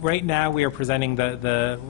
right now we are presenting the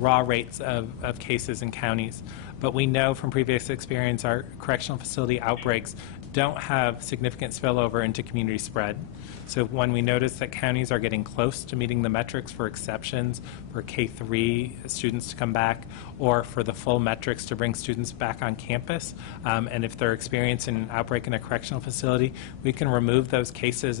raw rates of cases in counties, but we know from previous experience our correctional facility outbreaks don't have significant spillover into community spread. So when we notice that counties are getting close to meeting the metrics for exceptions for K-3 students to come back, or for the full metrics to bring students back on campus, and if they're experiencing an outbreak in a correctional facility, we can remove those cases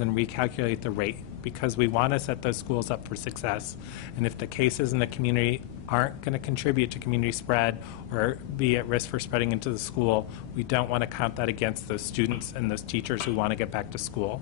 and recalculate the rate, because we want to set those schools up for success. And if the cases in the community aren't going to contribute to community spread or be at risk for spreading into the school, we don't want to count that against those students and those teachers who want to get back to school.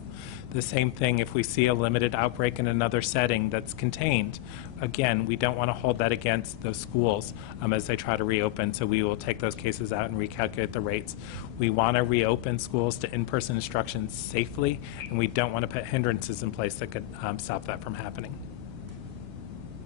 The same thing if we see a limited outbreak in another setting that's contained. Again, we don't want to hold that against those schools as they try to reopen, so we will take those cases out and recalculate the rates. We want to reopen schools to in-person instruction safely, and we don't want to put hindrances in place that could stop that from happening.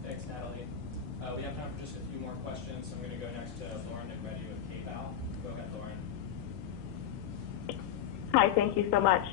Thanks, Natalie. We have time for just a few more questions, so I'm going to go next to Lauren and Reddy with KVAL. Go ahead, Lauren. Hi, thank you so much.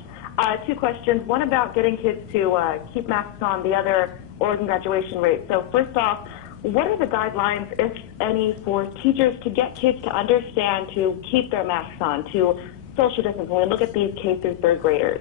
Two questions. One about getting kids to keep masks on, the other Oregon graduation rate. So first off, what are the guidelines, if any, for teachers to get kids to understand to keep their masks on, to social distance when we look at these K through third graders?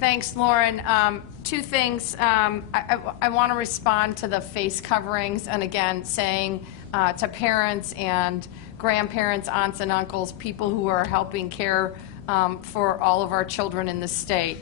Thanks, Lauren. Two things. I want to respond to the face coverings, and again, saying to parents and grandparents, aunts and uncles, people who are helping care for all of our children in the state.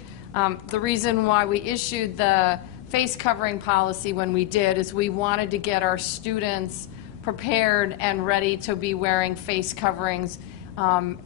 The reason why we issued the face covering policy when we did is we wanted to get our students prepared and ready to be wearing face coverings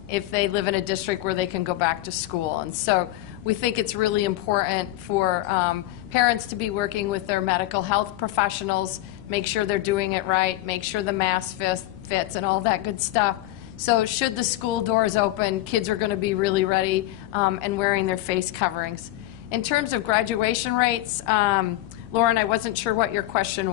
if they live in a district where they can go back to school. And so We think it's really important for parents to be working with their medical health professionals, make sure they're doing it right, make sure the mask fits and all that good stuff. So should the school doors open, kids are going to be really ready and wearing their face coverings. In terms of graduation rates, Lauren, I wasn't sure what your question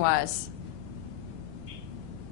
was.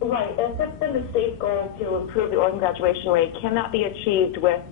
Right. If it's been the state goal to improve the Oregon graduation rate, can that be achieved with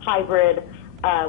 hybrid,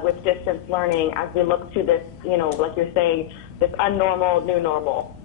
with distance learning as we look to this, like you're saying, this unnormal new normal?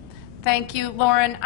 Thank you, Lauren.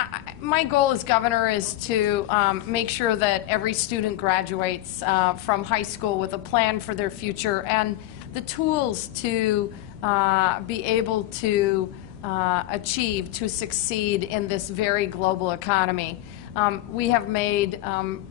My goal as governor is to make sure that every student graduates from high school with a plan for their future and the tools to be able to achieve, to succeed in this very global economy. We have made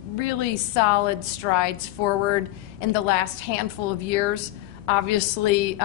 really solid strides forward in the last handful of years. Obviously,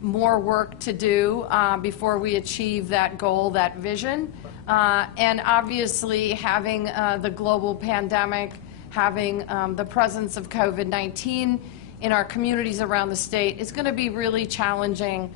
more work to do before we achieve that goal, that vision. And obviously, having the global pandemic, having the presence of COVID-19 in our communities around the state is going to be really challenging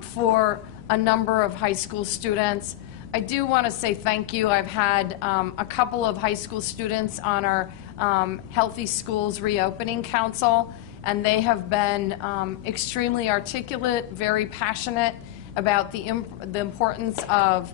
for a number of high school students. I do want to say thank you. I've had a couple of high school students on our Healthy Schools Reopening Council, and they have been extremely articulate, very passionate about the importance of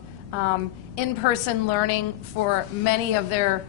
in-person learning for many of their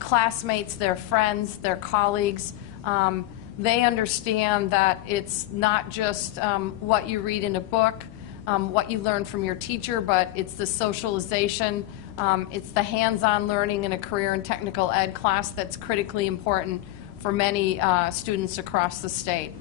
classmates, their friends, their colleagues. They understand that it's not just what you read in a book, what you learn from your teacher, but it's the socialization, it's the hands-on learning in a career and technical ed class that's critically important for many students across the state.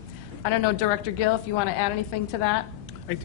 I don't know, Director Gill, if you want to add anything to that?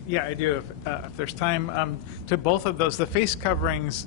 Yeah, I do, if there's time. To both of those, the face coverings,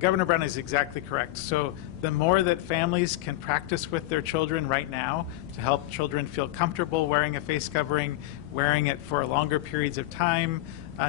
Governor Brown is exactly correct. So the more that families can practice with their children right now to help children feel comfortable wearing a face covering, wearing it for longer periods of time,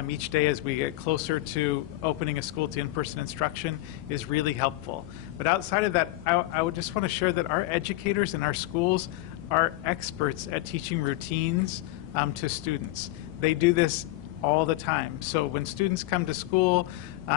each day as we get closer to opening a school to in-person instruction is really helpful. But outside of that, I would just want to share that our educators in our schools are experts at teaching routines to students. They do this all the time. So when students come to school,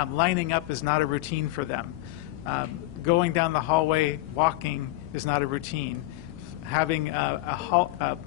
lining up is not a routine for them. Going down the hallway, walking is not a routine. Having a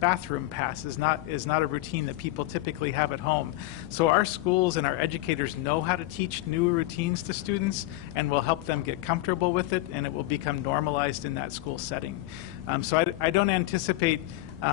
bathroom pass is not a routine that people typically have at home. So our schools and our educators know how to teach new routines to students and will help them get comfortable with it, and it will become normalized in that school setting. So I don't anticipate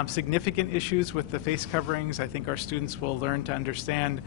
significant issues with the face coverings. I think our students will learn to understand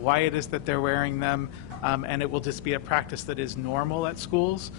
why it is that they're wearing them, and it will just be a practice that is normal at schools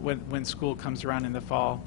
when school comes around in the fall.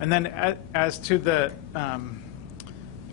And then as to the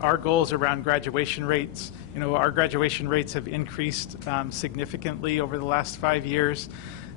our goals around graduation rates, our graduation rates have increased significantly over the last 5 years,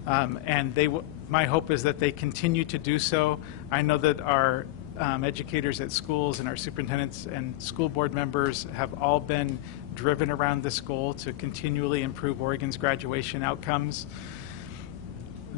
and my hope is that they continue to do so. I know that our educators at schools and our superintendents and school board members have all been driven around this goal to continually improve Oregon's graduation outcomes.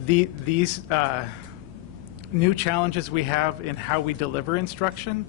These new challenges we have in how we deliver instruction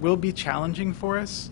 will be challenging for us,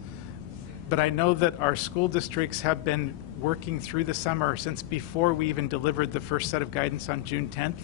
but I know that our school districts have been working through the summer since before we even delivered the first set of guidance on June 10th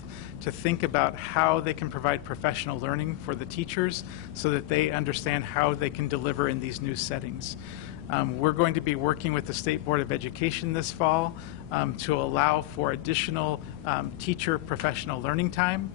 to think about how they can provide professional learning for the teachers so that they understand how they can deliver in these new settings. We're going to be working with the State Board of Education this fall to allow for additional teacher professional learning time.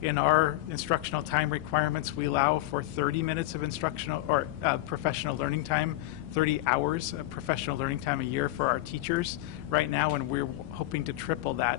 In our instructional time requirements, we allow for 30 minutes of instructional or professional learning time, 30 hours of professional learning time a year for our teachers right now, and we're hoping to triple that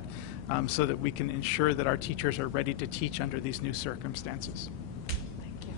so that we can ensure that our teachers are ready to teach under these new circumstances. Thank you.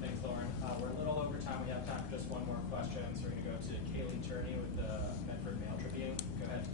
Thanks, Lauren. We're a little over time. We have time for just one more question, so we're going to go to Kaylee Turney with the Medford Mail Tribune. Go ahead,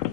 Kaylee.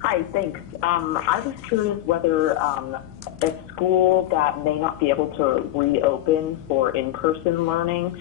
Hi, thanks. I was curious whether a school that may not be able to reopen for in-person learning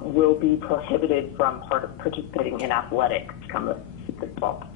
will be prohibited from participating in athletics come this fall.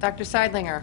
Dr. Seidlinger.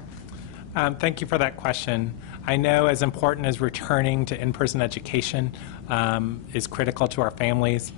Thank you for that question. I know as important as returning to in-person education is critical to our families,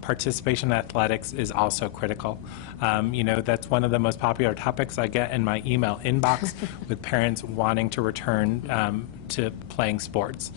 participation in athletics is also critical. You know, that's one of the most popular topics I get in my email inbox with parents wanting to return to playing sports.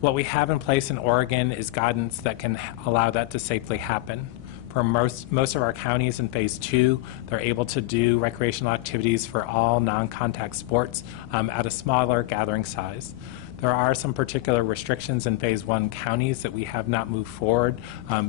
What we have in place in Oregon is guidance that can allow that to safely happen. For most of our counties in Phase 2, they're able to do recreational activities for all non-contact sports at a smaller gathering size. There are some particular restrictions in Phase 1 counties that we have not moved forward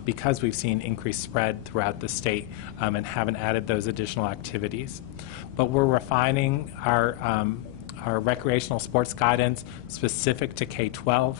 because we've seen increased spread throughout the state and haven't added those additional activities. But we're refining our recreational sports guidance specific to K-12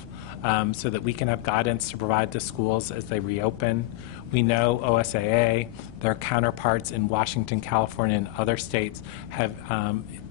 so that we can have guidance to provide to schools as they reopen. We know OSAA, their counterparts in Washington, California, and other states have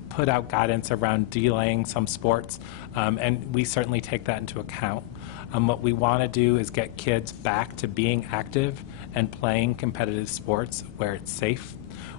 put out guidance around delaying some sports, and we certainly take that into account. What we want to do is get kids back to being active and playing competitive sports where it's safe.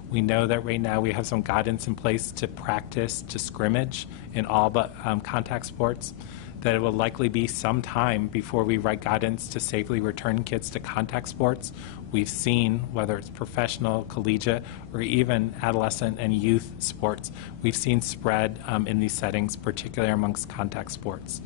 We know that right now we have some guidance in place to practice to scrimmage in all but contact sports, that it will likely be some time before we write guidance to safely return kids to contact sports. We've seen, whether it's professional, collegiate, or even adolescent and youth sports, we've seen spread in these settings, particularly amongst contact sports.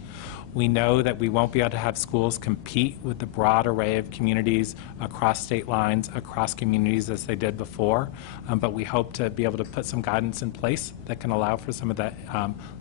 We know that we won't be able to have schools compete with the broad array of communities across state lines, across communities as they did before, but we hope to be able to put some guidance in place that can allow for some of that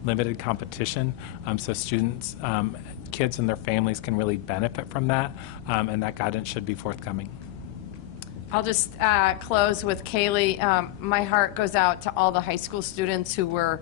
limited competition so students, kids and their families can really benefit from that, and that guidance should be forthcoming. I'll just close with Kaylee. My heart goes out to all the high school students who were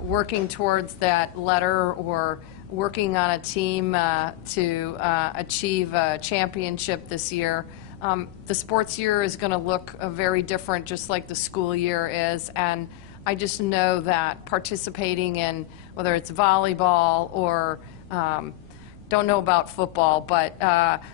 working towards that letter or working on a team to achieve a championship this year. The sports year is going to look very different, just like the school year is, and I just know that participating in, whether it's volleyball or don't know about football, but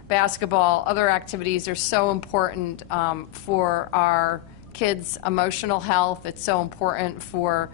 basketball, other activities are so important for our kids' emotional health. It's so important for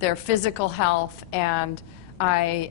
their physical health, and I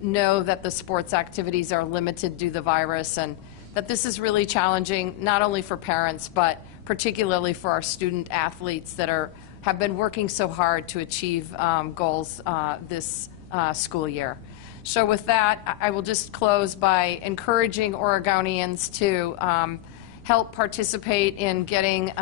know that the sports activities are limited due to the virus, and that this is really challenging, not only for parents, but particularly for our student athletes that have been working so hard to achieve goals this school year. So with that, I will just close by encouraging Oregonians to help participate in getting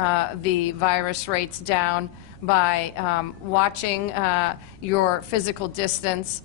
the virus rates down by watching your physical distance,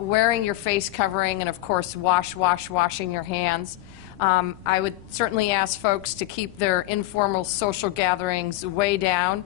wearing your face covering, and of course washing your hands. I would certainly ask folks to keep their informal social gatherings way down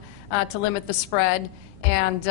to limit the spread, and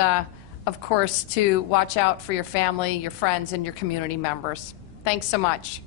of course to watch out for your family, your friends, and your community members. Thanks so much.